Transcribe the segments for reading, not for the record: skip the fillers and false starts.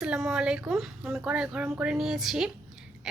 আসসালামু আলাইকুম। আমি কড়াই গরম করে নিয়েছি,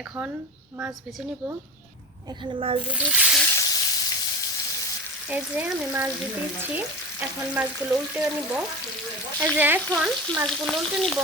এখন মাছ ভেজে নিব। এখানে মাছ দিয়ে দিচ্ছি। এই যে আমি মাছ দিয়ে দিচ্ছি, এখন মাছগুলো উল্টে নিব। এই যে এখন মাছগুলো উল্টে নিব।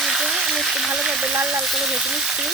এই যে আমি একটু ভালোভাবে লাল লাল করে ভেজে নিচ্ছি।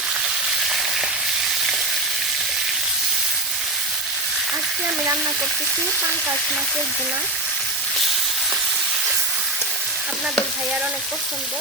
আজকে আমি রান্না করতেছি পাঙ্গাস মাছের ভুনা। আপনাদের ভাইয়ার অনেক পছন্দ।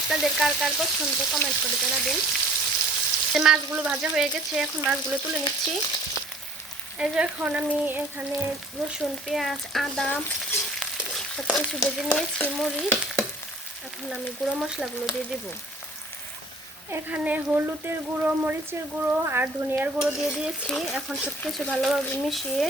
আপনাদের কার কার পছন্দ কমেন্ট করে জানাবেন। মাছগুলো ভাজা হয়ে গেছে, এখন মাছগুলো তুলে নিচ্ছি। এই যে এখন আমি এখানে রসুন, পেঁয়াজ, আদা সব কিছু ভেজে নিয়েছি, মরিচ। এখন আমি গুঁড়ো মশলাগুলো দিয়ে দেব। এখানে হলুদের গুঁড়ো, মরিচের গুঁড়ো আর ধনিয়ার গুঁড়ো দিয়ে দিয়েছি। এখন সব কিছু ভালোভাবে মিশিয়ে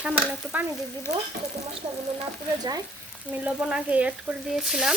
সামান্য একটু পানি দিয়ে দিব যাতে মশলাগুলো না পুড়ে যায়। আমি লবণ আগে অ্যাড করে দিয়েছিলাম।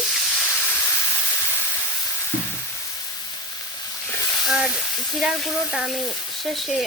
আর জিরার গুঁড়োটা আমি শেষে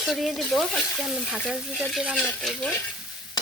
ছড়িয়ে দিব। আজকে আমি ভাজা জিরা দিয়ে রান্না করবো।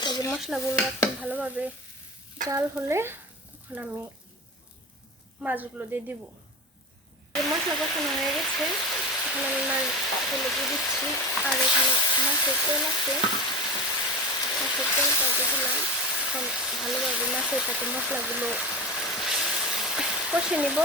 এই যে মশলাগুলো এখন ভালোভাবে জাল হলে তখন আমি মাছগুলো দিয়ে দিব। মশলা কষানো হয়ে গেছে, এখন আমি মাছগুলো দিয়ে দিচ্ছি। আর এখানে মাছের তেল আছে, মাছের তেলটা দিয়ে দিলাম। এখন ভালোভাবে মাছের সাথে মশলাগুলো কষে নিব।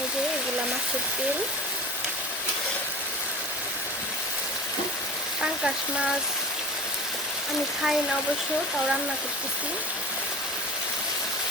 এই যে এগুলা মাছের তেল। পাঙ্গাস মাছ আমি খাই না অবশ্য, তাও রান্না করতেছি।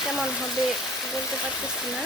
কেমন হবে বলতে পারতেছি না।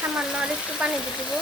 সামান্য আর একটু পানি দিয়ে দেবো।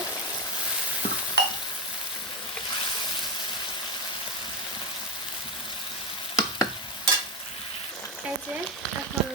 এই যে এখন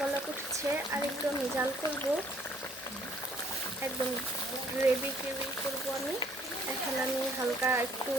বলা করছে, আর একদম জাল করব, একদম গ্রেভি করবো আমি। এখন আমি হালকা একটু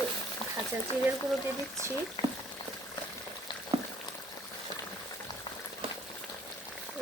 ভাজা জিরের গুঁড়ো দিয়ে দিচ্ছি।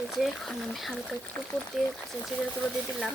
এই যে এখন আমি হালকা একটু উপর দিয়ে ভাজা জিরের গুঁড়ো দিয়ে দিলাম।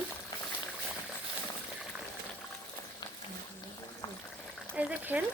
এই দেখেন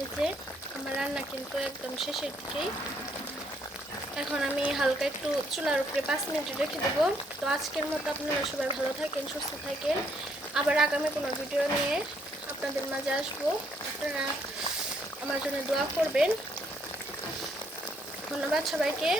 এই যে আমার রান্না কিন্তু একদম শেষের দিকেই। এখন আমি হালকা একটু চুলার উপরে 5 মিনিট রেখে দেবো। তো আজকের মতো আপনারা সবাই ভালো থাকেন, সুস্থ থাকেন। আবার আগামী কোনো ভিডিও নিয়ে আপনাদের মাঝে আসবো। আপনারা আমার জন্য দোয়া করবেন। ধন্যবাদ সবাইকে।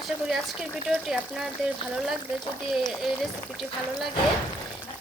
আশা করি আজকের ভিডিওটি আপনাদের ভালো লাগবে। যদি এই রেসিপিটি ভালো লাগে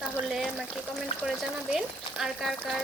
তাহলে আমাকে কমেন্ট করে জানাবেন। আর কার কার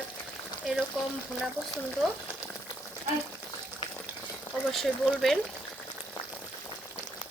এরকম ভুনা পছন্দ অবশ্যই বলবেন।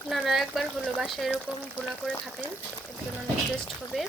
আপনারা একবার হলো বাসায় এরকম ভুনা করে খাবেন, একজন অনেক টেস্ট হবে।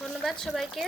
ধন্যবাদ সবাইকে।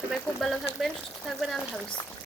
সবাই খুব ভালো থাকবেন, সুস্থ থাকবেন। আল্লাহ হাফেজ।